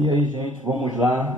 E aí, gente, vamos lá.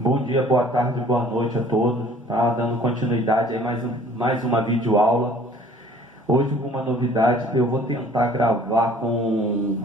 Bom dia, boa tarde, boa noite a todos. Tá dando continuidade aí mais uma videoaula. Hoje com uma novidade, eu vou tentar gravar com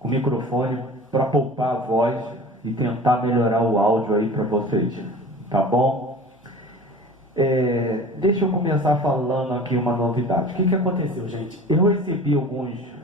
o microfone para poupar a voz e tentar melhorar o áudio aí para vocês, tá bom? Deixa eu começar falando aqui uma novidade. O que aconteceu, gente? Eu recebi alguns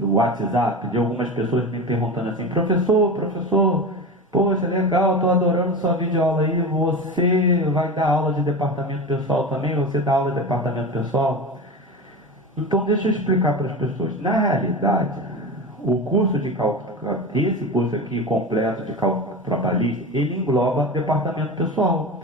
do WhatsApp de algumas pessoas me perguntando assim: professor, poxa, legal, estou adorando sua videoaula aí, você vai dar aula de departamento pessoal também? Você dá aula de departamento pessoal? Então deixa eu explicar para as pessoas. Na realidade, o curso de cálculo, esse curso aqui completo de cálculo trabalhista, ele engloba departamento pessoal.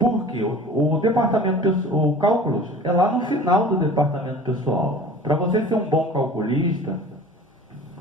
Porque o departamento, o cálculo é lá no final do departamento pessoal. Para você ser um bom calculista,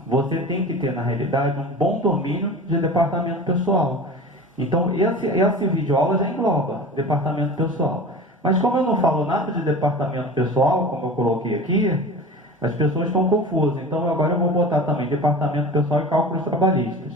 você tem que ter, na realidade, um bom domínio de departamento pessoal. Então, esse videoaula já engloba departamento pessoal. Mas como eu não falo nada de departamento pessoal, como eu coloquei aqui, as pessoas estão confusas. Então, agora eu vou botar também departamento pessoal e cálculos trabalhistas.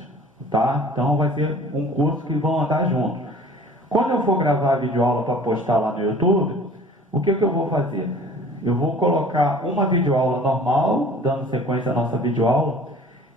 Tá? Então, vai ser um curso que vão andar juntos. Quando eu for gravar a videoaula para postar lá no YouTube, o que eu vou fazer? Eu vou colocar uma videoaula normal, dando sequência à nossa videoaula,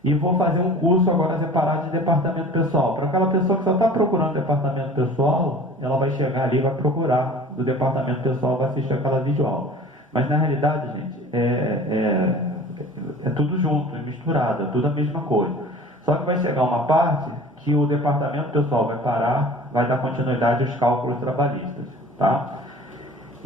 e vou fazer um curso agora separado de departamento pessoal. Para aquela pessoa que só está procurando departamento pessoal, ela vai chegar ali e vai procurar do departamento pessoal, vai assistir aquela videoaula. Mas na realidade, gente, é tudo junto, é misturado, é tudo a mesma coisa. Só que vai chegar uma parte que o departamento pessoal vai parar, vai dar continuidade aos cálculos trabalhistas, tá?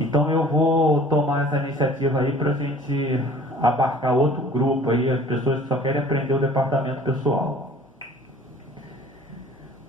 Então eu vou tomar essa iniciativa aí para a gente abarcar outro grupo aí, as pessoas que só querem aprender o departamento pessoal.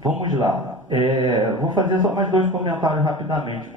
Vamos lá. Vou fazer só mais dois comentários rapidamente.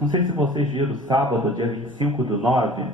Não sei se vocês viram sábado, dia 25/9,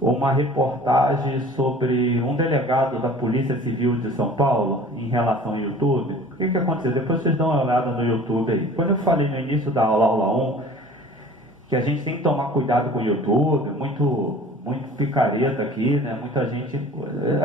uma reportagem sobre um delegado da Polícia Civil de São Paulo em relação ao YouTube. O que aconteceu? Depois vocês dão uma olhada no YouTube aí. Quando eu falei no início da aula 1, que a gente tem que tomar cuidado com o YouTube, muito picareta aqui, né? Muita gente,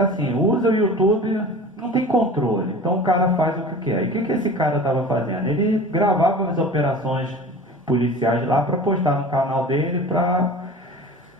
assim, usa o YouTube, não tem controle. Então o cara faz o que quer. E o que esse cara estava fazendo? Ele gravava as operações policiais lá para postar no canal dele para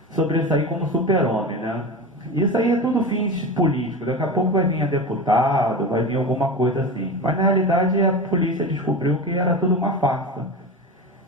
sobressair como super-homem, né? Isso aí é tudo fins políticos. Daqui a pouco vai vir a deputado, vai vir alguma coisa assim. Mas na realidade a polícia descobriu que era tudo uma farsa.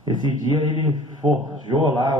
Esse dia ele forjou lá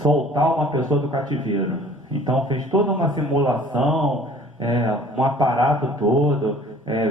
soltar uma pessoa do cativeiro. Então fez toda uma simulação, um aparato todo,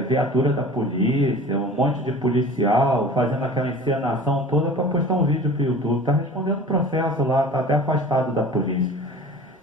viatura da polícia, um monte de policial, fazendo aquela encenação toda para postar um vídeo para o YouTube. Está respondendo processo lá, está até afastado da polícia.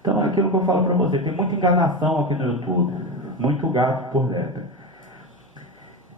Então é aquilo que eu falo para você, tem muita enganação aqui no YouTube, muito gato por lebre.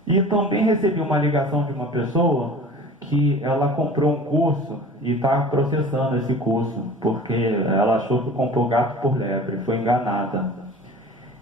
E também recebi uma ligação de uma pessoa que ela comprou um curso e está processando esse curso, porque ela achou que comprou gato por lebre, foi enganada.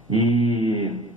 E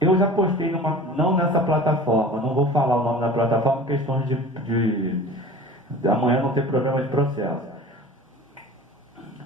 eu já postei não nessa plataforma, não vou falar o nome da plataforma, questões de amanhã não ter problema de processo.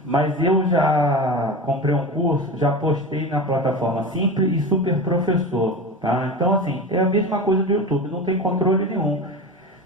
Mas eu já comprei um curso, já postei na plataforma Simples e Super Professor, tá? Então assim, é a mesma coisa do YouTube, não tem controle nenhum.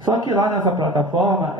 Só que lá nessa plataforma,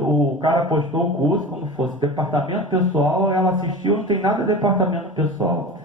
o cara postou o curso como se fosse departamento pessoal, ela assistiu, não tem nada de departamento pessoal.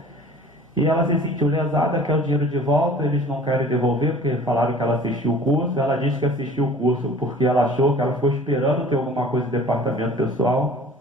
E ela se sentiu lesada, quer o dinheiro de volta, eles não querem devolver, porque falaram que ela assistiu o curso. Ela disse que assistiu o curso porque ela achou que ela ficou esperando ter alguma coisa de departamento pessoal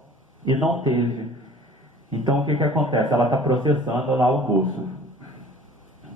e não teve. Então o que acontece? Ela está processando lá o curso,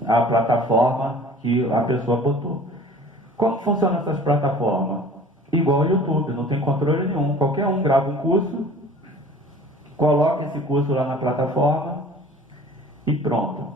a plataforma que a pessoa botou. Como funcionam essas plataformas? Igual ao YouTube, não tem controle nenhum. Qualquer um grava um curso, coloca esse curso lá na plataforma e pronto.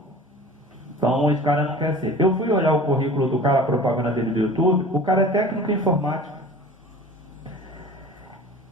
Então os caras não querem ser. Eu fui olhar o currículo do cara, a propaganda dele do YouTube, o cara é técnico em informática.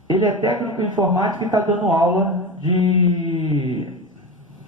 Ele é técnico em informática e está dando aula de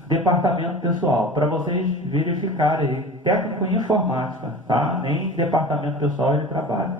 departamento pessoal, para vocês verificarem aí, técnico em informática, tá? Nem departamento pessoal ele trabalha.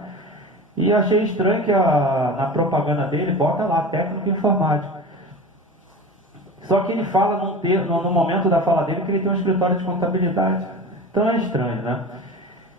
E achei estranho que na propaganda dele bota lá técnico em informática. Só que ele fala no momento da fala dele que ele tem um escritório de contabilidade. Então é estranho, né?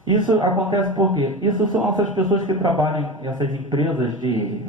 Isso acontece por quê? Isso são essas pessoas que trabalham em essas empresas de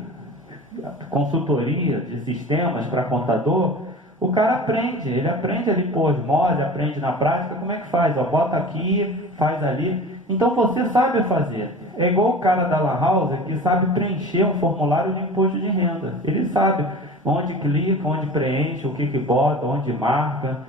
consultoria, de sistemas para contador. O cara aprende, ele aprende ali por osmose, aprende na prática como é que faz, ó, bota aqui, faz ali. Então você sabe fazer. É igual o cara da Lan House que sabe preencher um formulário de imposto de renda. Ele sabe onde clica, onde preenche, o que bota, onde marca.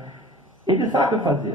Ele sabe fazer.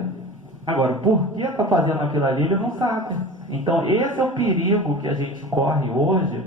Agora, por que está fazendo aquilo ali, ele não sabe. Então, esse é o perigo que a gente corre hoje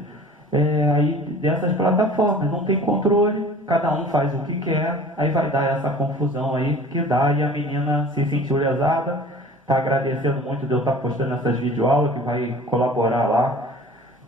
aí dessas plataformas. Não tem controle, cada um faz o que quer, aí vai dar essa confusão aí que dá, e a menina se sentiu lesada, está agradecendo muito de eu estar postando essas videoaulas, que vai colaborar lá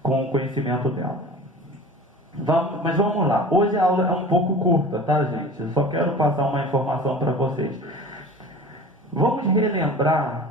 com o conhecimento dela. Mas vamos lá. Hoje a aula é um pouco curta, tá, gente? Eu só quero passar uma informação para vocês. Vamos relembrar.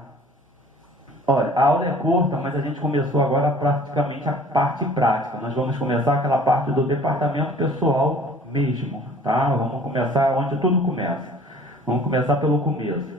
Olha, a aula é curta, mas a gente começou agora praticamente a parte prática. Nós vamos começar aquela parte do departamento pessoal mesmo, tá? Vamos começar onde tudo começa. Vamos começar pelo começo.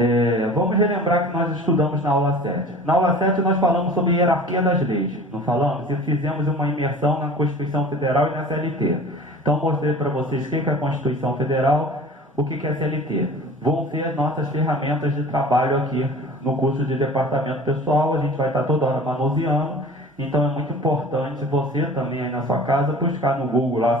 Vamos relembrar que nós estudamos na aula 7. Na aula 7 nós falamos sobre hierarquia das leis, não falamos? E fizemos uma imersão na Constituição Federal e na CLT. Então mostrei para vocês o que é a Constituição Federal, o que é a CLT. Vão ser as nossas ferramentas de trabalho aqui no curso de departamento pessoal. A gente vai estar toda hora manuseando, então é muito importante você também aí na sua casa buscar no Google lá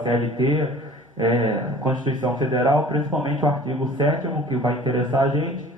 CLT, Constituição Federal, principalmente o artigo 7º, que vai interessar a gente,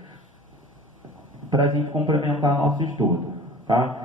para a gente complementar nosso estudo, tá?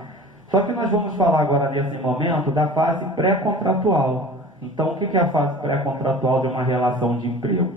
Só que nós vamos falar agora nesse momento da fase pré-contratual. Então, o que é a fase pré-contratual de uma relação de emprego?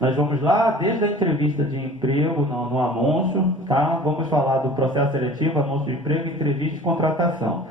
Nós vamos lá desde a entrevista de emprego no anúncio, tá? Vamos falar do processo seletivo, anúncio de emprego, entrevista e contratação.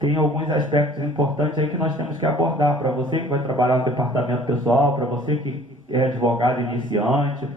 Tem alguns aspectos importantes aí que nós temos que abordar para você que vai trabalhar no departamento pessoal, para você que é advogado iniciante.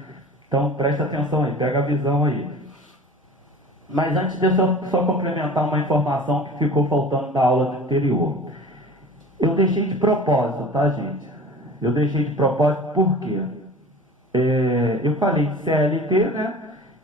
Então, presta atenção aí, pega a visão aí. Mas antes de eu só complementar uma informação que ficou faltando da aula anterior. Eu deixei de propósito, tá, gente? Eu deixei de propósito por quê? Eu falei de CLT, né?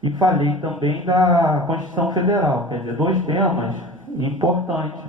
E falei também da Constituição Federal. Quer dizer, dois temas importantes.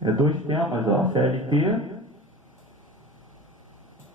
Dois temas, ó, CLT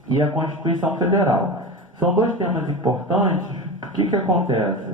e a Constituição Federal. São dois temas importantes. O que acontece?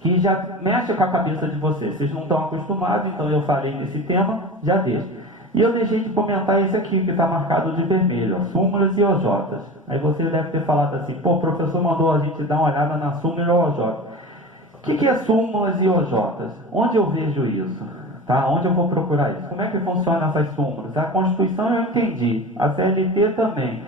Que já mexe com a cabeça de vocês. Vocês não estão acostumados, então eu falei nesse tema, já deixo. E eu deixei de comentar esse aqui, que está marcado de vermelho, ó, súmulas e OJs. Aí você deve ter falado assim, pô, o professor mandou a gente dar uma olhada na súmula e OJ. O que é súmulas e OJs? Onde eu vejo isso? Tá? Onde eu vou procurar isso? Como é que funciona essas súmulas? A Constituição eu entendi, a CLT também.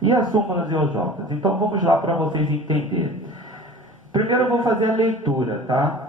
E as súmulas e OJs? Então vamos lá para vocês entenderem. Primeiro eu vou fazer a leitura, tá?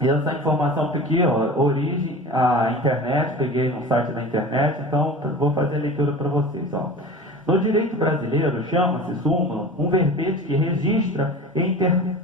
E essa informação aqui, ó, origem, a internet, peguei no site da internet, então vou fazer a leitura para vocês, ó. No direito brasileiro, chama-se súmula um verbete que registra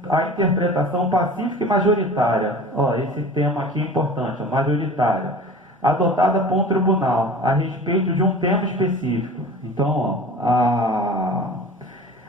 a interpretação pacífica e majoritária. Ó, esse tema aqui é importante, ó, majoritária. Adotada por um tribunal a respeito de um tema específico. Então, ó,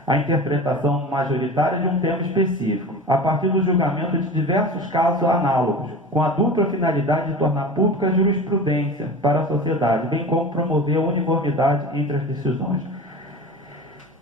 a interpretação majoritária de um tema específico, a partir do julgamento de diversos casos análogos, com a dupla finalidade de tornar pública a jurisprudência para a sociedade, bem como promover a uniformidade entre as decisões.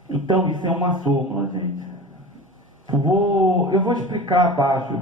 Então, isso é uma súmula, gente. Eu vou explicar abaixo,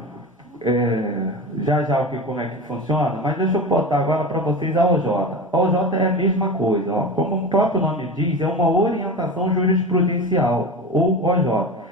já como é que funciona, mas deixa eu botar agora para vocês a OJ. A OJ é a mesma coisa, ó. Como o próprio nome diz, é uma orientação jurisprudencial, ou OJ.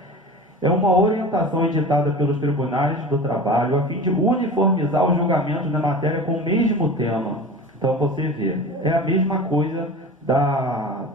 É uma orientação editada pelos tribunais do trabalho a fim de uniformizar os julgamentos da matéria com o mesmo tema. Então você vê, é a mesma coisa da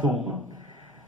súmula.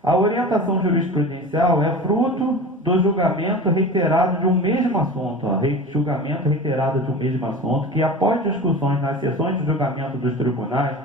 A orientação jurisprudencial é fruto do julgamento reiterado de um mesmo assunto, julgamento reiterado de um mesmo assunto, que após discussões nas sessões de julgamento dos tribunais,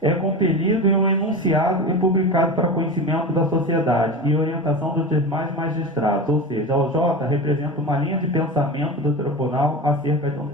é compelido em um enunciado e publicado para conhecimento da sociedade e orientação dos demais magistrados, ou seja, a OJ representa uma linha de pensamento do tribunal acerca de um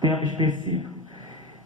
tema específico.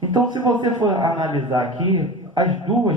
Então, se você for analisar aqui, as duas,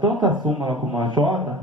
tanto a súmula como a OJ,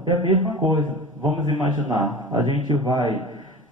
é a mesma coisa. Vamos imaginar, a gente vai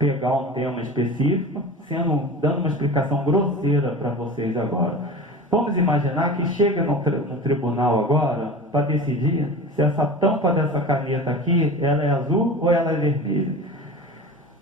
pegar um tema específico, dando uma explicação grosseira para vocês agora. Vamos imaginar que chega no tribunal agora para decidir se essa tampa dessa caneta aqui, ela é azul ou ela é vermelha.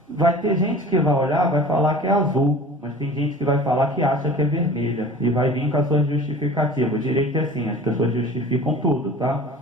Vai ter gente que vai olhar, vai falar que é azul, mas tem gente que vai falar que acha que é vermelha e vai vir com as suas justificativas. O direito é assim, as pessoas justificam tudo, tá?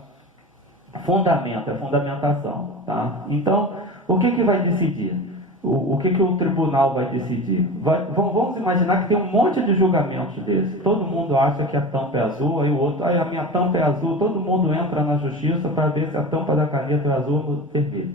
Fundamento, é fundamentação, tá? Então, o que vai decidir? O que o tribunal vai decidir? Vamos imaginar que tem um monte de julgamentos desses. Todo mundo acha que a tampa é azul, aí o outro, a minha tampa é azul. Todo mundo entra na justiça para ver se a tampa da caneta é azul ou vermelha.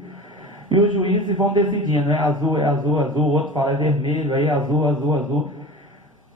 E os juízes vão decidindo, é azul, azul. O outro fala é vermelho, aí é azul, azul.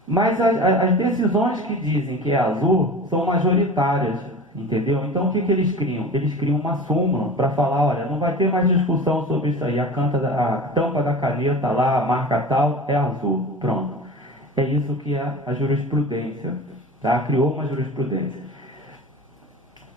Mas as decisões que dizem que é azul são majoritárias. Entendeu? Então o que eles criam? Eles criam uma súmula para falar, olha, não vai ter mais discussão sobre isso aí, a tampa da caneta lá, a marca tal, é azul. Pronto. É isso que é a jurisprudência. Tá? Criou uma jurisprudência.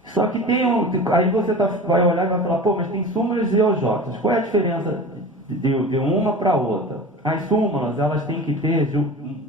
Só que aí você vai olhar e vai falar, pô, mas tem súmulas e OJs. Qual é a diferença de uma para outra? As súmulas, elas têm que ter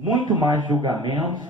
muito mais julgamentos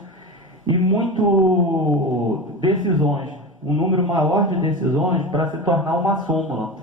e muito decisões. Um número maior de decisões para se tornar uma súmula.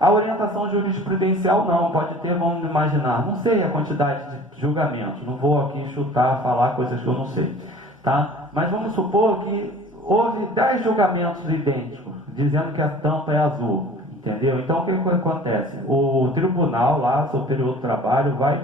A orientação jurisprudencial não, pode ter, vamos imaginar, não sei a quantidade de julgamentos, não vou aqui chutar, falar coisas que eu não sei, tá? Mas vamos supor que houve 10 julgamentos idênticos, dizendo que a tampa é azul, entendeu? Então o que acontece? O tribunal lá, Superior do Trabalho, vai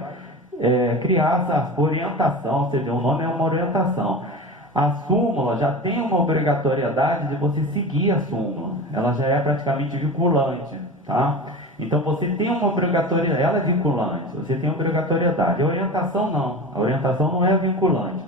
criar essa orientação, ou seja, o nome é uma orientação. A súmula já tem uma obrigatoriedade de você seguir a súmula. Ela já é praticamente vinculante, tá? Então você tem uma obrigatoriedade, ela é vinculante, você tem obrigatoriedade. A orientação não, a orientação não é vinculante.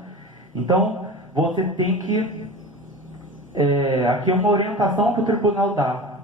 Então você tem que, aqui é uma orientação que o tribunal dá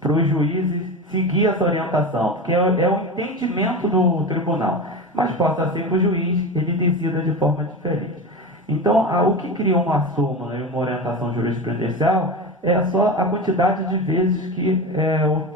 para os juízes seguir essa orientação, porque é o entendimento do tribunal. Mas possa ser que o juiz ele decida de forma diferente. Então, o que cria uma súmula e uma orientação jurisprudencial é só a quantidade de vezes que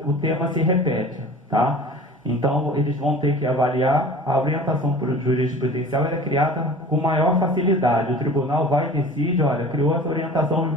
o tema se repete, tá? Então, eles vão ter que avaliar a orientação jurisprudencial, ela é criada com maior facilidade. O tribunal vai e decide, olha, criou essa orientação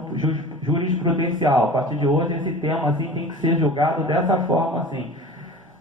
jurisprudencial. A partir de hoje, esse tema assim tem que ser julgado dessa forma assim.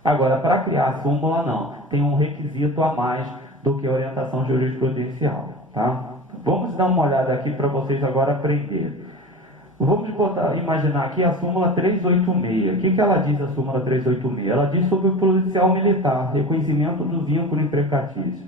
Agora, para criar a súmula, não. Tem um requisito a mais do que a orientação jurisprudencial, tá? Vamos dar uma olhada aqui para vocês agora aprenderem. Vamos imaginar aqui a súmula 386. O que ela diz, a súmula 386? Ela diz sobre o policial militar, reconhecimento do vínculo empregatício.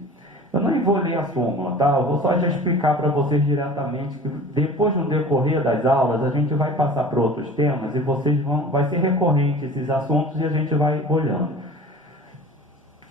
Eu não vou ler a súmula, tá? Eu vou só já explicar para vocês diretamente que depois no decorrer das aulas a gente vai passar para outros temas e vai ser recorrente esses assuntos e a gente vai olhando.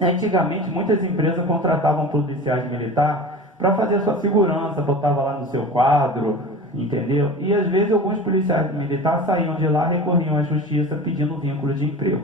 Antigamente muitas empresas contratavam policiais militares para fazer a sua segurança, botava lá no seu quadro, entendeu? E às vezes alguns policiais militares saíam de lá, recorriam à justiça pedindo vínculo de emprego.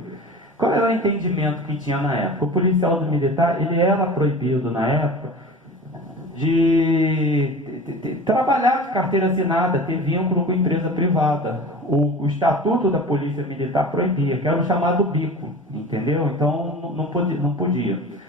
Qual era o entendimento que tinha na época? O policial militar, ele era proibido na época de trabalhar de carteira assinada, ter vínculo com empresa privada. O estatuto da polícia militar proibia, que era o chamado bico, entendeu? Então não podia.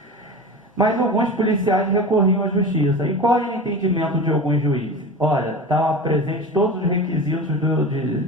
Mas alguns policiais recorriam à justiça. E qual era o entendimento de alguns juízes? Olha, estavam presentes todos os requisitos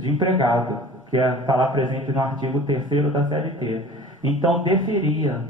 de empregado, que está lá presente no artigo 3º da CLT. Então,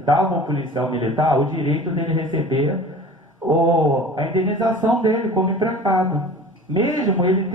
dava ao policial militar o direito dele receber a indenização dele como empregado, mesmo ele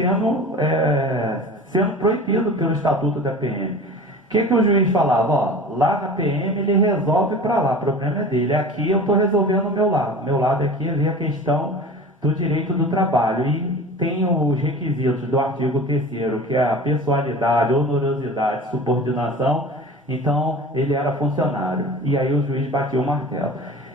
sendo proibido pelo estatuto da PM. O que o juiz falava? Ó, lá na PM ele resolve para lá, o problema é dele. Aqui eu estou resolvendo o meu lado. Meu lado aqui é ver a questão do direito do trabalho. E tem os requisitos do artigo 3º, que é a pessoalidade, onerosidade, subordinação. Então ele era funcionário. E aí o juiz batia o martelo.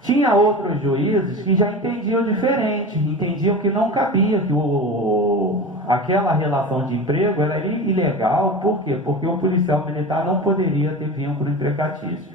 Tinha outros juízes que já entendiam diferente, entendiam que não cabia, que aquela relação de emprego era ilegal. Por quê? Porque o policial militar não poderia ter vínculo empregatício.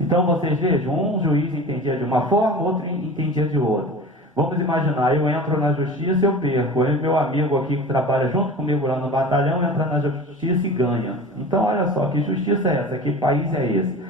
Então vocês vejam, um juiz entendia de uma forma, outro entendia de outra. Vamos imaginar, eu entro na justiça e eu perco. Meu amigo aqui que trabalha junto comigo lá no batalhão entra na justiça e ganha. Então olha só, que justiça é essa? Que país é esse?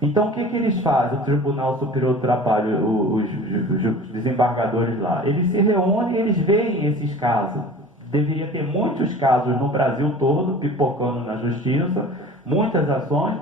Então, o que eles fazem, o Tribunal Superior do Trabalho, os desembargadores lá? Eles se reúnem e eles veem esses casos. Deveria ter muitos casos no Brasil todo, pipocando na justiça, muitas ações,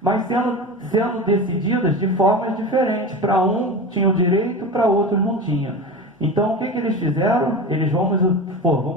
mas sendo decididas de formas diferentes. Para um tinha o direito, para outros não tinha. Então, o que eles fizeram? Eles vamos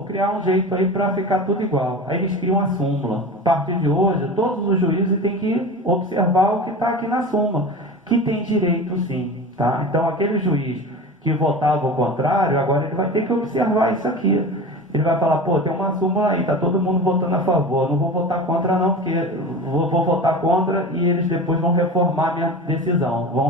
criar um jeito aí para ficar tudo igual. Aí eles criam a súmula. A partir de hoje, todos os juízes têm que observar o que está aqui na súmula, que tem direito sim. Tá? Então, aquele juiz que votava o contrário, agora ele vai ter que observar isso aqui. Ele vai falar, pô, tem uma súmula aí, tá todo mundo votando a favor, não vou votar contra não, porque vou votar contra e eles depois vão reformar minha decisão, vão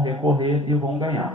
recorrer e vão ganhar.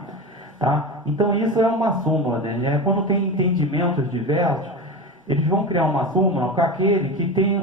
Tá? Então isso é uma súmula, né? Quando tem entendimentos diversos, eles vão criar uma súmula com aquele que tem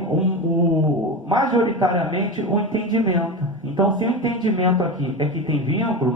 majoritariamente um entendimento. Então, se o entendimento aqui é que tem vínculo,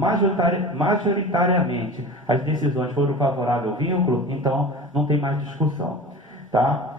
majoritariamente as decisões foram favoráveis ao vínculo, então não tem mais discussão. Tá?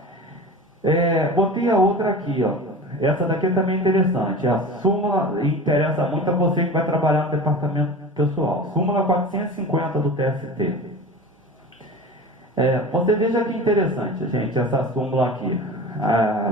Botei a outra aqui, ó. Essa daqui também é interessante. A súmula interessa muito a você que vai trabalhar no departamento pessoal. Súmula 450 do TST. Você veja que interessante, gente, essa súmula aqui.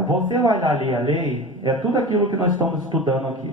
Você vai lá ler a lei, é tudo aquilo que nós estamos estudando aqui.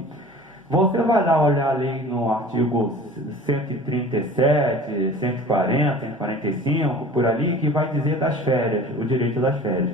Você vai lá olhar a lei no artigo 137, 140, 145, por ali, que vai dizer das férias, o direito das férias.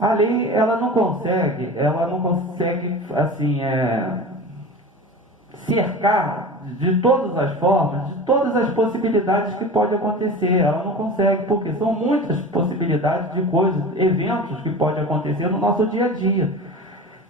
A lei, ela não consegue assim, cercar de todas as formas, de todas as possibilidades que pode acontecer. Ela não consegue, porque são muitas possibilidades de coisas, eventos que podem acontecer no nosso dia a dia.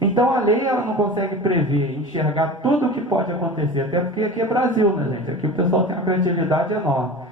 Então a lei, ela não consegue prever, enxergar tudo o que pode acontecer, até porque aqui é Brasil, né, gente? Aqui o pessoal tem uma criatividade enorme.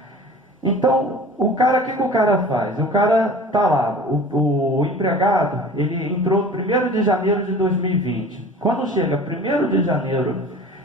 Então, o que o cara faz? O cara tá lá, o empregado, ele entrou no 1º de janeiro de 2020. Quando chega 1º de janeiro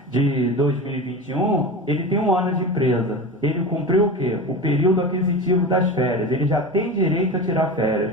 de 2021, ele tem 1 ano de empresa. Ele cumpriu o quê? O período aquisitivo das férias. Ele já tem direito a tirar férias.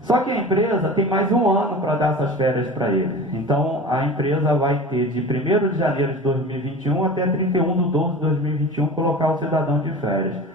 Só que a empresa tem mais 1 ano para dar essas férias para ele. Então, a empresa vai ter de 1º de janeiro de 2021 até 31/12 de 2021 colocar o cidadão de férias.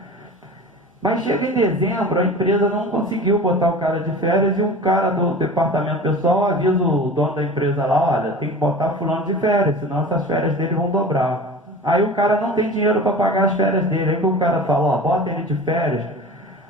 Mas chega em dezembro, a empresa não conseguiu botar o cara de férias e o cara do departamento pessoal avisa o dono da empresa lá, olha, tem que botar fulano de férias, senão essas férias dele vão dobrar. Aí o cara não tem dinheiro para pagar as férias dele. Aí que o cara fala, ó, bota ele de férias,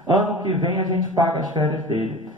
ano que vem a gente paga as férias dele.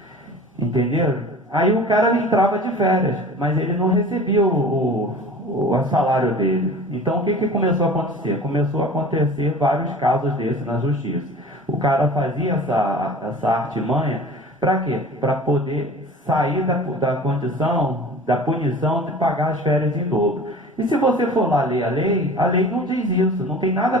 Entenderam? Aí o cara entrava de férias, mas ele não recebia o salário dele. Então o que começou a acontecer? Começou a acontecer vários casos desses na justiça. O cara fazia essa artimanha para quê? Para poder sair da condição, da punição de pagar as férias em dobro. E se você for lá ler a lei não diz isso. Não tem nada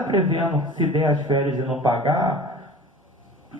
prevendo se der as férias e não pagar,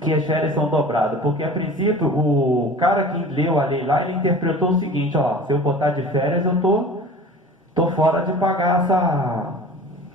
que as férias são dobradas. Porque a princípio, o cara que leu a lei lá, ele interpretou o seguinte, ó, se eu botar de férias, eu tô fora de pagar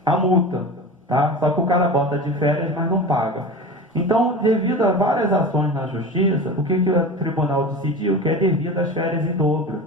a multa. Tá? Só que o cara bota de férias, mas não paga. Então, devido a várias ações na justiça, o que o tribunal decidiu? Que é devido às férias em dobro.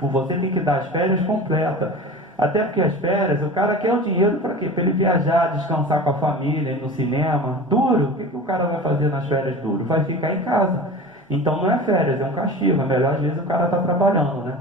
Você tem que dar as férias completas. Até porque as férias, o cara quer o dinheiro para quê? Para ele viajar, descansar com a família, ir no cinema. Duro, o que o cara vai fazer nas férias duro? Vai ficar em casa. Então não é férias, é um castigo. É melhor às vezes o cara está trabalhando, né?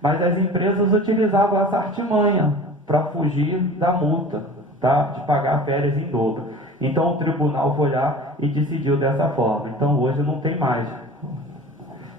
Mas as empresas utilizavam essa artimanha para fugir da multa, tá? De pagar férias em dobro. Então o tribunal foi lá e decidiu dessa forma. Então hoje não tem mais.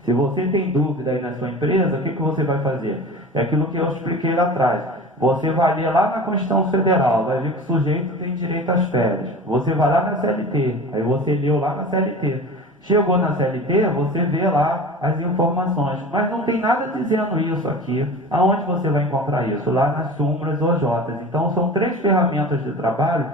Se você tem dúvida aí na sua empresa, o que você vai fazer? É aquilo que eu expliquei lá atrás. Você vai ler lá na Constituição Federal, vai ver que o sujeito tem direito às férias. Você vai lá na CLT, aí você leu lá na CLT. Chegou na CLT, você vê lá as informações. Mas não tem nada dizendo isso aqui. Aonde você vai encontrar isso? Lá nas súmulas OJs. Então são 3 ferramentas de trabalho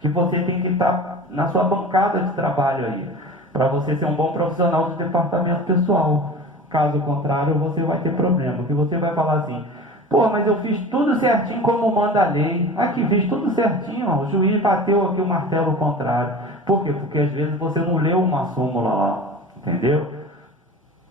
que você tem que estar na sua bancada de trabalho aí, para você ser um bom profissional do departamento pessoal. Caso contrário, você vai ter problema, porque você vai falar assim, pô, mas eu fiz tudo certinho como manda a lei. Aqui, fiz tudo certinho, ó, o juiz bateu aqui o martelo contrário. Por quê? Porque às vezes você não leu uma súmula lá, entendeu?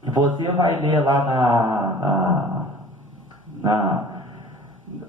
Você vai ler lá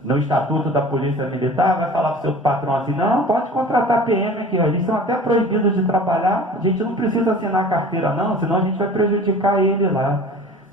no estatuto da Polícia Militar, vai falar para o seu patrão assim, não, pode contratar PM aqui, ó, eles são até proibidos de trabalhar, a gente não precisa assinar a carteira não, senão a gente vai prejudicar ele lá.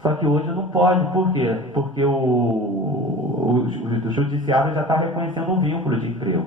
Só que hoje não pode, por quê? Porque o judiciário já está reconhecendo um vínculo de emprego.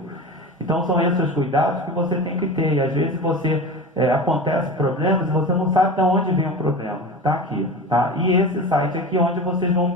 Então são esses os cuidados que você tem que ter, e às vezes você acontece problemas e você não sabe de onde vem o problema. Está aqui, tá? E esse site aqui onde vocês vão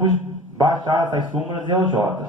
baixar essas súmulas e aljotas.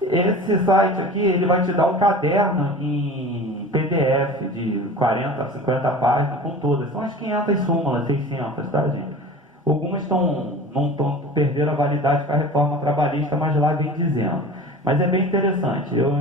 Esse site aqui, ele vai te dar um caderno em PDF de 40 a 50 páginas com todas. São as 500 súmulas, 600, tá, gente? Algumas não perderam a validade com a reforma trabalhista, mas lá vem dizendo. Mas é bem interessante. Eu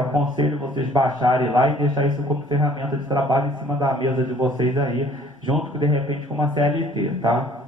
aconselho vocês baixarem lá e deixar isso como ferramenta de trabalho em cima da mesa de vocês aí, junto de repente com uma CLT, tá?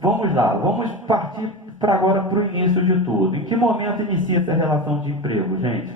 Vamos lá, vamos partir agora para o início de tudo. Em que momento inicia essa relação de emprego, gente?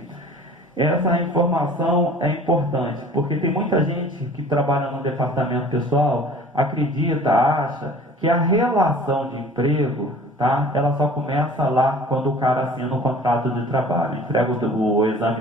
Essa informação é importante, porque tem muita gente que trabalha no departamento pessoal, acredita, acha que a relação de emprego, tá, ela só começa lá quando o cara assina um contrato de trabalho, entrega o exame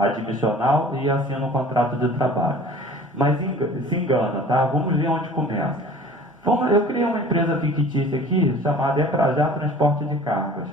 admissional e assina um contrato de trabalho. Mas se engana, tá? Vamos ver onde começa. Eu criei uma empresa fictícia aqui, chamada Eprajá Transporte de Cargas.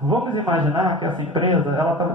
Vamos imaginar que essa empresa está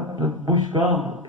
buscando,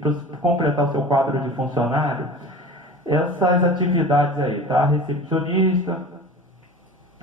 para completar o seu quadro de funcionário, essas atividades aí, tá? Recepcionista,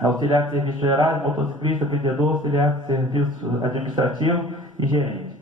auxiliar de serviços gerais, motociclista, vendedor, auxiliar de serviço administrativo e gerente.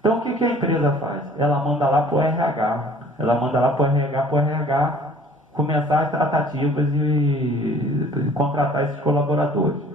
Então, o que a empresa faz? Ela manda lá para o RH. Ela manda lá para o RH começar as tratativas e contratar esses colaboradores.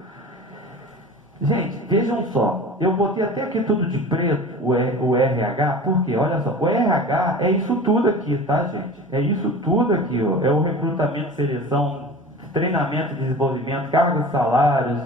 Gente, vejam só, eu botei até aqui tudo de preto, o RH, porque, olha só, o RH é isso tudo aqui, tá, gente? É isso tudo aqui, ó. É o recrutamento, seleção, treinamento, desenvolvimento, cargos e salários,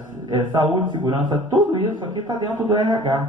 saúde, segurança, tudo isso aqui está dentro do RH,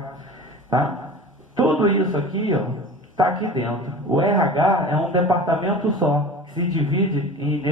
tá? Tudo isso aqui, ó, está aqui dentro. O RH é um departamento só, que se divide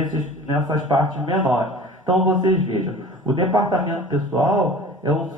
nessas partes menores. Então, vocês vejam, o departamento pessoal é um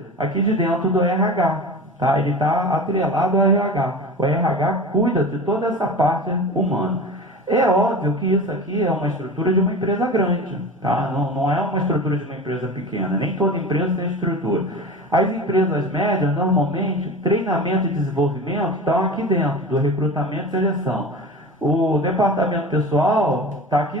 aqui de dentro do RH, tá? Ele está atrelado ao RH. O RH cuida de toda essa parte humana. É óbvio que isso aqui é uma estrutura de uma empresa grande, tá? Não é uma estrutura de uma empresa pequena. Nem toda empresa tem estrutura. As empresas médias, normalmente, treinamento e desenvolvimento estão aqui dentro do recrutamento e seleção. O departamento pessoal está aqui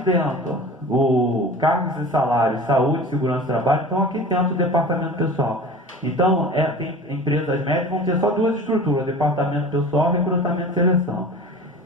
dentro. O cargos e salários, saúde, segurança e trabalho estão aqui dentro do departamento pessoal. Então, tem empresas médias vão ter só duas estruturas, departamento pessoal e recrutamento e seleção.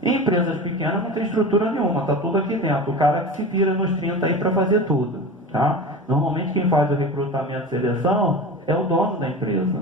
Em empresas pequenas não tem estrutura nenhuma, está tudo aqui dentro. O cara que se vira nos 30 aí para fazer tudo, tá? Normalmente quem faz o recrutamento e seleção é o dono da empresa,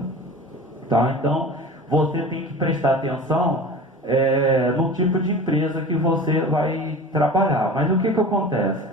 tá? Então, você tem que prestar atenção no tipo de empresa que você vai trabalhar. Mas o que acontece?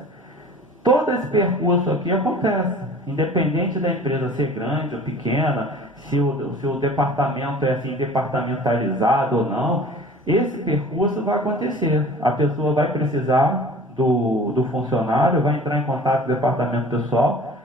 Todo esse percurso aqui acontece, independente da empresa ser grande ou pequena, se o departamento é assim departamentalizado ou não, esse percurso vai acontecer. A pessoa vai precisar do funcionário, vai entrar em contato com o departamento pessoal,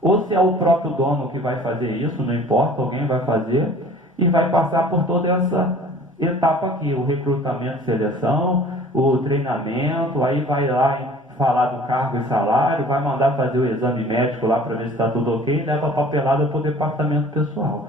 ou se é o próprio dono que vai fazer isso, não importa, alguém vai fazer, e vai passar por toda essa etapa aqui, o recrutamento e seleção, o treinamento, aí vai lá falar do cargo e salário, vai mandar fazer o exame médico lá para ver se está tudo ok, e leva a papelada para o departamento pessoal.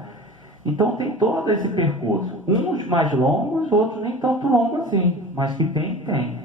Então tem todo esse percurso, uns mais longos, outros nem tanto longos assim, mas que tem,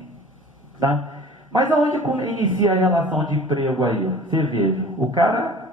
tá? Mas aonde inicia a relação de emprego aí? Você veja, o cara,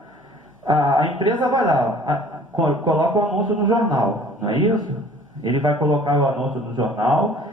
a empresa vai lá, coloca o anúncio no jornal, não é isso? Ele vai colocar o anúncio no jornal,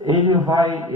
ele vai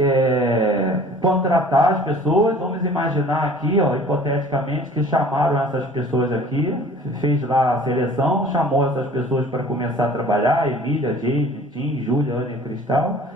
contratar as pessoas. Vamos imaginar aqui, ó, hipoteticamente, que chamaram essas pessoas aqui, fez lá a seleção, chamou essas pessoas para começar a trabalhar, Emília, Geide, Tim, Júlia, Ana e Cristal,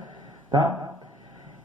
tá?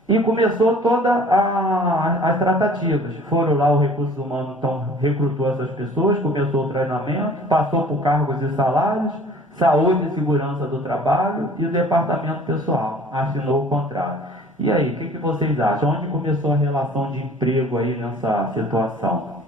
E começou todas as tratativas. Foram lá, o Recursos Humanos então recrutou essas pessoas, começou o treinamento, passou por cargos e salários, saúde e segurança do trabalho e o departamento pessoal assinou o contrato. E aí, o que vocês acham? Onde começou a relação de emprego aí nessa situação?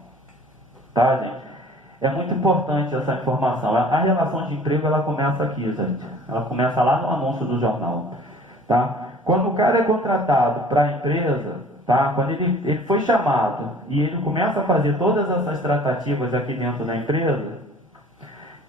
Tá, gente? É muito importante essa informação. A relação de emprego, ela começa aqui, gente. Ela começa lá no anúncio do jornal. Tá? Quando o cara é contratado para a empresa, tá? Quando ele foi chamado e ele começa a fazer todas essas tratativas aqui dentro da empresa,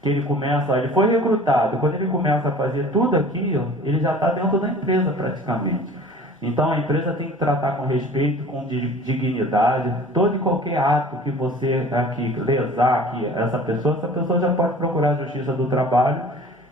que ele começa, ele foi recrutado, quando ele começa a fazer tudo aqui, ó, ele já está dentro da empresa praticamente. Então a empresa tem que tratar com respeito, com dignidade, todo e qualquer ato que você aqui lesar aqui essa pessoa já pode procurar a Justiça do Trabalho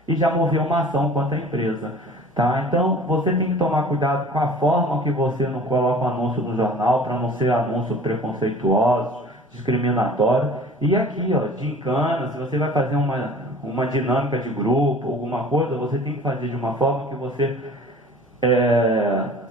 e já mover uma ação contra a empresa. Tá? Então você tem que tomar cuidado com a forma que você não coloca um anúncio no jornal, para não ser anúncio preconceituoso, discriminatório. E aqui, ó, gincana, se você vai fazer uma dinâmica de grupo, alguma coisa, você tem que fazer de uma forma que você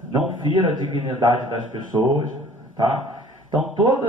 não fira a dignidade das pessoas, tá? Então todo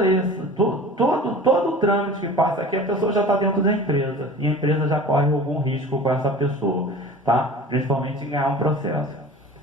o trâmite que passa aqui, a pessoa já está dentro da empresa, e a empresa já corre algum risco com essa pessoa, tá? Principalmente em ganhar um processo.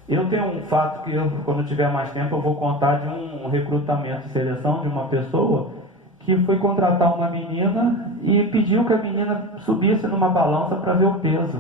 Eu tenho um fato que quando tiver mais tempo, eu vou contar de um recrutamento e seleção de uma pessoa que foi contratar uma menina e pediu que a menina subisse numa balança para ver o peso,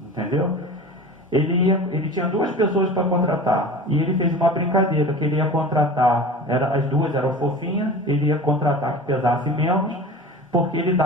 entendeu? Ele tinha 2 pessoas para contratar e ele fez uma brincadeira que ele ia contratar, as duas eram fofinhas, ele ia contratar que pesasse menos, porque ele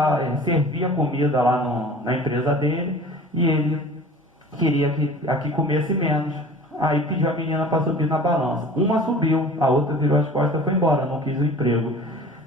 servia comida lá na empresa dele e ele queria que aqui comesse menos. Aí pediu a menina para subir na balança. Uma subiu, a outra virou as costas e foi embora, não quis o emprego.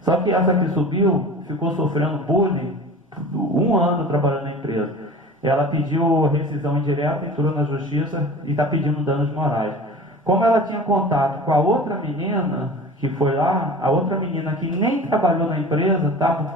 Só que essa que subiu ficou sofrendo bullying 1 ano trabalhando na empresa. Ela pediu rescisão indireta, entrou na justiça e está pedindo danos morais. Como ela tinha contato com a outra menina que foi lá, a outra menina que nem trabalhou na empresa, estava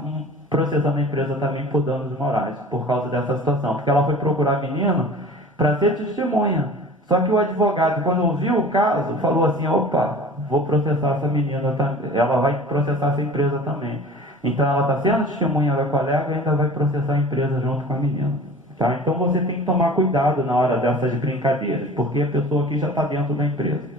processando a empresa também por danos morais, por causa dessa situação. Porque ela foi procurar a menina para ser testemunha. Só que o advogado, quando ouviu o caso, falou assim, opa, vou processar essa menina também. Ela vai processar essa empresa também. Então ela está sendo testemunha da colega e ainda vai processar a empresa junto com a menina. Tá? Então você tem que tomar cuidado na hora dessas brincadeiras, porque a pessoa aqui já está dentro da empresa.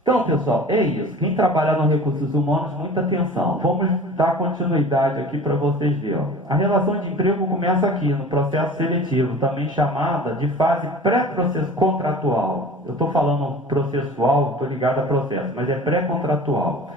Então, pessoal, é isso. Quem trabalha no recursos humanos, muita atenção. Vamos dar continuidade aqui para vocês verem. A relação de emprego começa aqui, no processo seletivo, também chamada de fase pré-processo contratual. Eu estou falando processual, estou ligado a processo, mas é pré-contratual.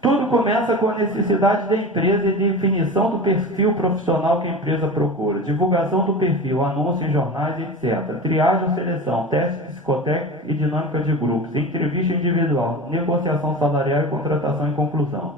Tudo começa com a necessidade da empresa e definição do perfil profissional que a empresa procura, divulgação do perfil, anúncio em jornais, etc. Triagem ou seleção, teste psicotécnico e dinâmica de grupos, entrevista individual, negociação salarial e contratação em conclusão.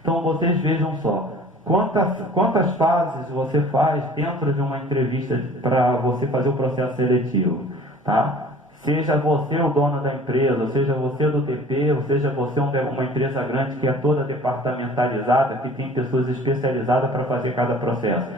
Então vocês vejam só, quantas fases você faz dentro de uma entrevista para você fazer o processo seletivo, tá? Seja você o dono da empresa, seja você do TP, ou seja você uma empresa grande que é toda departamentalizada, que tem pessoas especializadas para fazer cada processo.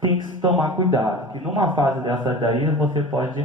Tem que se tomar cuidado, que numa fase dessa daí você pode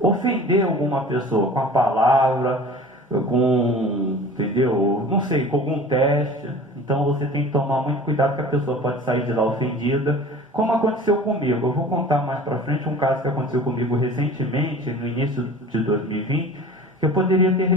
ofender alguma pessoa com a palavra, entendeu? Não sei, com algum teste. Então você tem que tomar muito cuidado, que a pessoa pode sair de lá ofendida, como aconteceu comigo. Eu vou contar mais para frente um caso que aconteceu comigo recentemente, no início de 2020, que eu poderia ter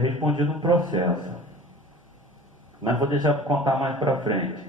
respondido um processo. Mas vou deixar para contar mais para frente.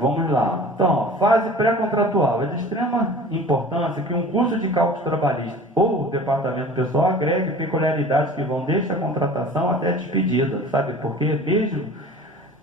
Vamos lá. Então, fase pré-contratual. É de extrema importância que um curso de cálculo trabalhista ou departamento pessoal agregue peculiaridades que vão desde a contratação até a despedida. Sabe por quê? Mesmo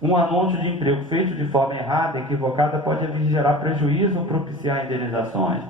um anúncio de emprego feito de forma errada, equivocada, pode gerar prejuízo ou propiciar indenizações.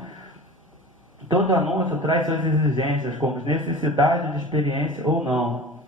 Todo anúncio traz suas exigências, como necessidade de experiência ou não,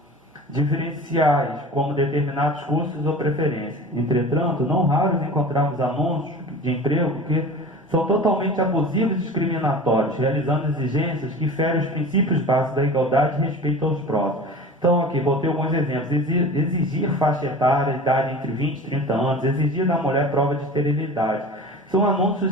diferenciais, como determinados cursos ou preferências. Entretanto, não raros encontramos anúncios de emprego que são totalmente abusivos e discriminatórios, realizando exigências que ferem os princípios básicos da igualdade e respeito aos próximos. Então, aqui, vou ter alguns exemplos. Exigir faixa etária, idade entre 20 e 30 anos, exigir da mulher prova de esterilidade. São anúncios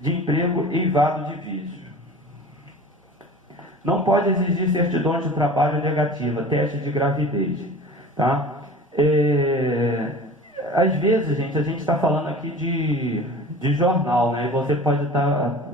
de emprego eivado de vício. Não pode exigir certidões de trabalho negativa, teste de gravidez. Tá? Às vezes, gente, a gente está falando aqui de jornal, né? E você pode estar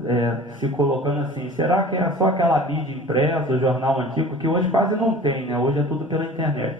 se colocando assim, será que é só aquela mídia impressa, o jornal antigo, que hoje quase não tem, né? Hoje é tudo pela internet.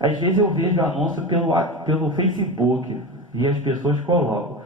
Às vezes eu vejo anúncio pelo Facebook e as pessoas colocam.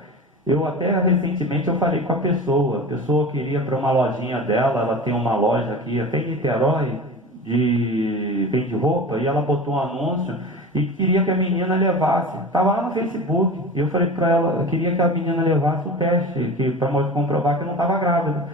Eu até recentemente eu falei com a pessoa queria para uma lojinha dela, ela tem uma loja aqui, até em Niterói, vende roupa, e ela botou um anúncio e queria que a menina levasse. Estava lá no Facebook. E eu falei para ela, eu queria que a menina levasse o teste, para comprovar que não estava grávida.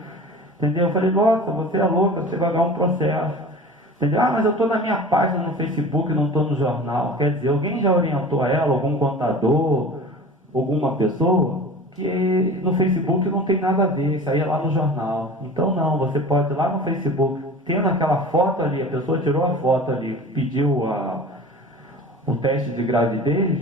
Entendeu? Eu falei, nossa, você é louca, você vai ganhar um processo. Entendeu? Ah, mas eu estou na minha página no Facebook, não estou no jornal. Quer dizer, alguém já orientou ela, algum contador, alguma pessoa, que no Facebook não tem nada a ver, isso aí é lá no jornal. Então não, você pode ir lá no Facebook, tendo aquela foto ali, a pessoa tirou a foto ali, pediu o teste de gravidez,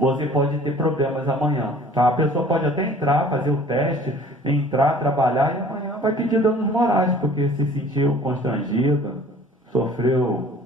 você pode ter problemas amanhã. Tá? A pessoa pode até entrar, fazer o teste, entrar, trabalhar, e amanhã vai pedir danos morais, porque se sentiu constrangida, sofreu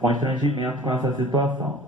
constrangimento com essa situação.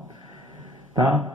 Tá?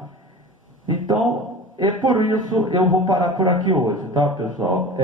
Então, é por isso eu vou parar por aqui hoje, tá, pessoal?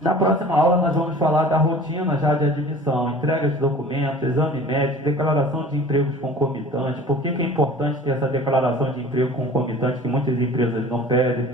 Na próxima aula nós vamos falar da rotina já de admissão, entrega de documentos, exame médico, declaração de empregos concomitantes. Por que é importante ter essa declaração de emprego concomitante que muitas empresas não pedem?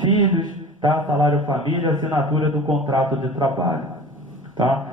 Filhos, tá? Salário família, assinatura do contrato de trabalho. Tá?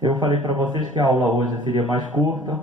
Eu falei para vocês que a aula hoje seria mais curta,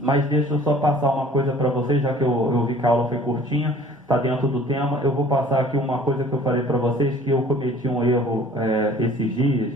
mas deixa eu só passar uma coisa para vocês, já que eu vi que a aula foi curtinha, está dentro do tema. Eu vou passar aqui uma coisa que eu falei para vocês, que eu cometi um erro esses dias,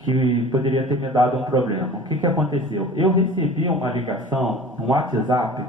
que poderia ter me dado um problema. O que aconteceu? Eu recebi uma ligação, um WhatsApp,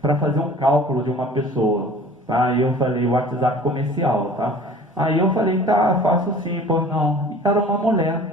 para fazer um cálculo de uma pessoa. Tá? E eu falei, WhatsApp comercial. Tá? Aí eu falei, tá, faço sim, pois não. E era uma mulher.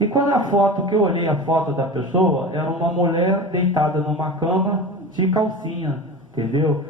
E quando a foto, que eu olhei a foto da pessoa, era uma mulher deitada numa cama de calcinha, entendeu?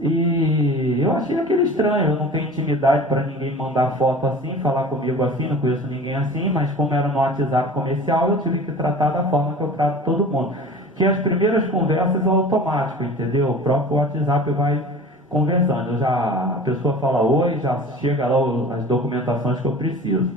E eu achei aquilo estranho, eu não tenho intimidade para ninguém mandar foto assim, falar comigo assim, não conheço ninguém assim, mas como era no WhatsApp comercial, eu tive que tratar da forma que eu trato todo mundo. Que as primeiras conversas são automáticas, entendeu? O próprio WhatsApp vai conversando, a pessoa fala oi, já chega lá as documentações que eu preciso.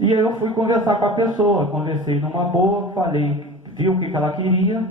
E aí eu fui conversar com a pessoa, conversei numa boa, falei, vi o que ela queria,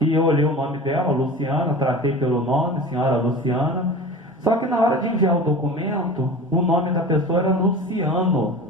e eu olhei o nome dela, Luciana, tratei pelo nome, senhora Luciana, só que na hora de enviar o documento, o nome da pessoa era Luciano.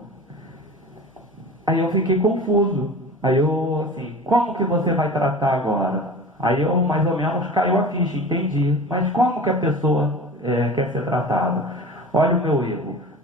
Aí eu fiquei confuso, aí eu assim, como que você vai tratar agora? Aí eu mais ou menos caiu a ficha, entendi, mas como que a pessoa quer ser tratada? Olha o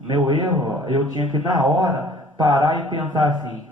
meu erro, eu tinha que na hora parar e pensar assim,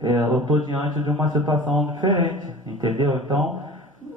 eu estou diante de uma situação diferente, entendeu? Então,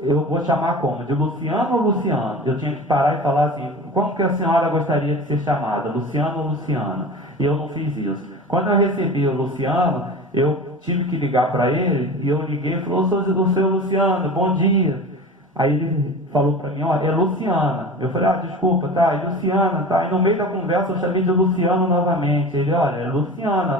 eu vou chamar como? De Luciano ou Luciano? Eu tinha que parar e falar assim, como que a senhora gostaria de ser chamada? Luciano ou Luciana? E eu não fiz isso. Quando eu recebi o Luciano, eu tive que ligar para ele, e eu liguei e falou, o seu Luciano, bom dia. Aí ele falou para mim, é Luciana. Eu falei, desculpa, tá, é Luciana, tá. E no meio da conversa eu chamei de Luciano novamente. Ele, olha, é Luciana,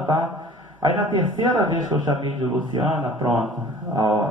tá. Aí na terceira vez que eu chamei de Luciana, pronto,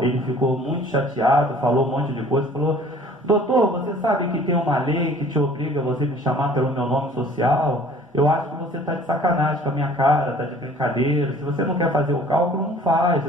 ele ficou muito chateado, falou um monte de coisa, falou, doutor, você sabe que tem uma lei que te obriga a você me chamar pelo meu nome social? Eu acho que você está de sacanagem com a minha cara, está de brincadeira, se você não quer fazer o cálculo, não faz.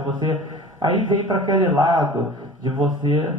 Aí vem para aquele lado de você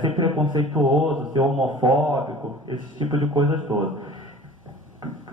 ser preconceituoso, ser homofóbico, esse tipo de coisas todas.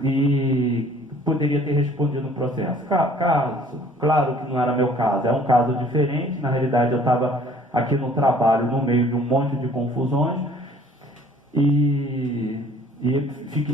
E poderia ter respondido no processo. Claro que não era meu caso, é um caso diferente. Na realidade, eu estava aqui no trabalho, no meio de um monte de confusões,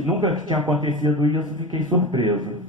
nunca que tinha acontecido isso, fiquei surpreso.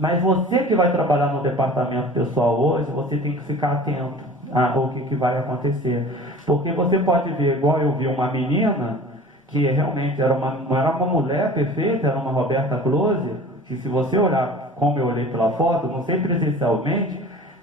Mas você que vai trabalhar no departamento pessoal hoje, você tem que ficar atento ao que vai acontecer. Porque você pode ver, igual eu vi uma menina, que realmente era uma mulher perfeita, era uma Roberta Close, que se você olhar como eu olhei pela foto, não sei presencialmente,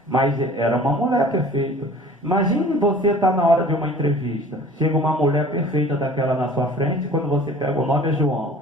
mas era uma mulher perfeita. Imagine você estar na hora de uma entrevista, chega uma mulher perfeita daquela na sua frente, quando você pega o nome é João.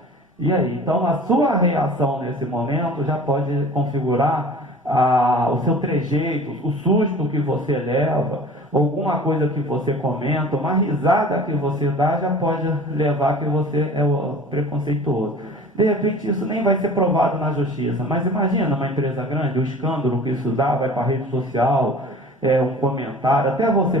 E aí? Então a sua reação nesse momento já pode configurar o seu trejeito, o susto que você leva, alguma coisa que você comenta, uma risada que você dá, já pode levar que você é o preconceituoso. De repente isso nem vai ser provado na justiça, mas imagina uma empresa grande, o escândalo que isso dá, vai para a rede social, um comentário, até você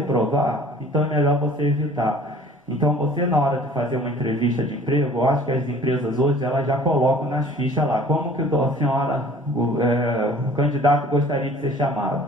provar, então é melhor você evitar. Então você, na hora de fazer uma entrevista de emprego, eu acho que as empresas hoje elas já colocam nas fichas lá, como que a senhora, o candidato gostaria de ser chamado.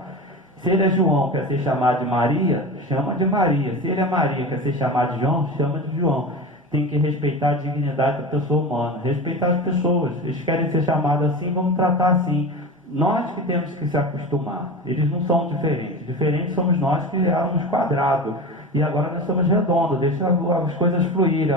Se ele é João, quer ser chamado de Maria, chama de Maria. Se ele é Maria, quer ser chamado de João, chama de João. Tem que respeitar a dignidade da pessoa humana, respeitar as pessoas. Eles querem ser chamados assim, vamos tratar assim. Nós que temos que se acostumar. Eles não são diferentes. Diferentes somos nós que éramos quadrados. E agora nós somos redondos. Deixa as coisas fluírem,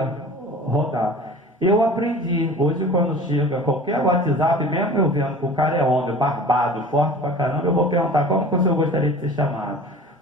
rodar. Eu aprendi. Hoje, quando chega qualquer WhatsApp, mesmo eu vendo que o cara é homem, barbado, forte pra caramba, eu vou perguntar como que o senhor gostaria de ser chamado.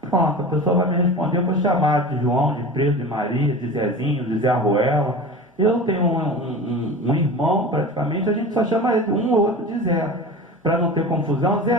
Pronto, a pessoa vai me responder, eu vou chamar de João, de Pedro, de Maria, de Zezinho, de Zé Arruela. Eu tenho um irmão, praticamente, a gente só chama um ou outro de Zé. Para não ter confusão, Zé,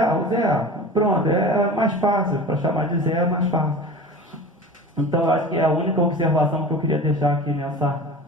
pronto, é mais fácil, para chamar de Zé é mais fácil. Então, eu acho que é a única observação que eu queria deixar aqui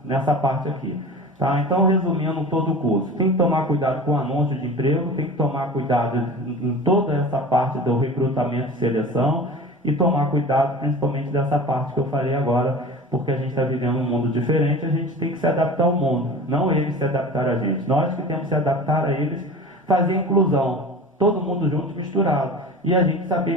nessa parte aqui. Tá? Então, resumindo todo o curso, tem que tomar cuidado com o anúncio de emprego, tem que tomar cuidado em toda essa parte do recrutamento e seleção, e tomar cuidado principalmente dessa parte que eu falei agora, porque a gente está vivendo um mundo diferente, a gente tem que se adaptar ao mundo, não eles se adaptar a gente. Nós que temos que se adaptar a eles, fazer inclusão, todo mundo junto, misturado, e a gente saber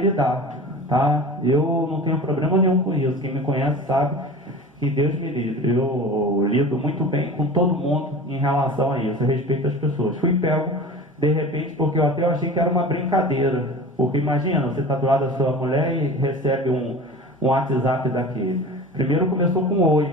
lidar. Tá? Eu não tenho problema nenhum com isso, quem me conhece sabe que Deus me livre. Eu lido muito bem com todo mundo em relação a isso, eu respeito as pessoas. Fui pego de repente porque eu até achei que era uma brincadeira, porque imagina, você está do lado da sua mulher e recebe um WhatsApp daquele. Primeiro começou com oi,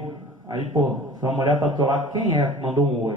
aí sua mulher está do seu lado, quem é que mandou um oi?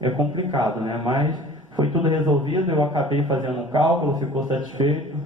É complicado, né? Mas foi tudo resolvido, eu acabei fazendo um cálculo, ficou satisfeito,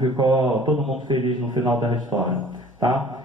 ficou todo mundo feliz no final da história, tá?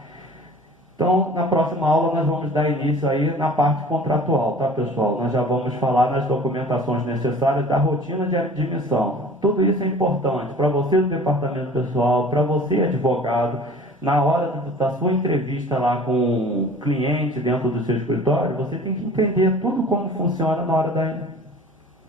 Então, na próxima aula nós vamos dar início aí na parte contratual, tá, pessoal? Nós já vamos falar nas documentações necessárias da rotina de admissão. Tudo isso é importante para você do departamento pessoal, para você advogado, na hora da sua entrevista lá com o cliente dentro do seu escritório, você tem que entender tudo como funciona na hora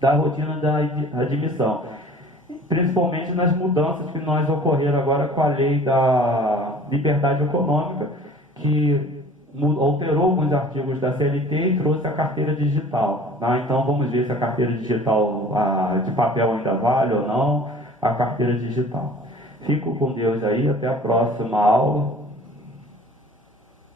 da rotina da admissão. Principalmente nas mudanças que nós ocorreram agora com a lei da liberdade econômica, que alterou alguns artigos da CLT e trouxe a carteira digital. Tá? Então vamos ver se a carteira digital de papel ainda vale ou não, a carteira digital. Fico com Deus aí, até a próxima aula.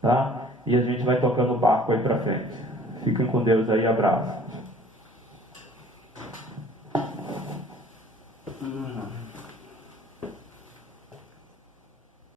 Tá? E a gente vai tocando o barco aí para frente. Fiquem com Deus aí, abraço.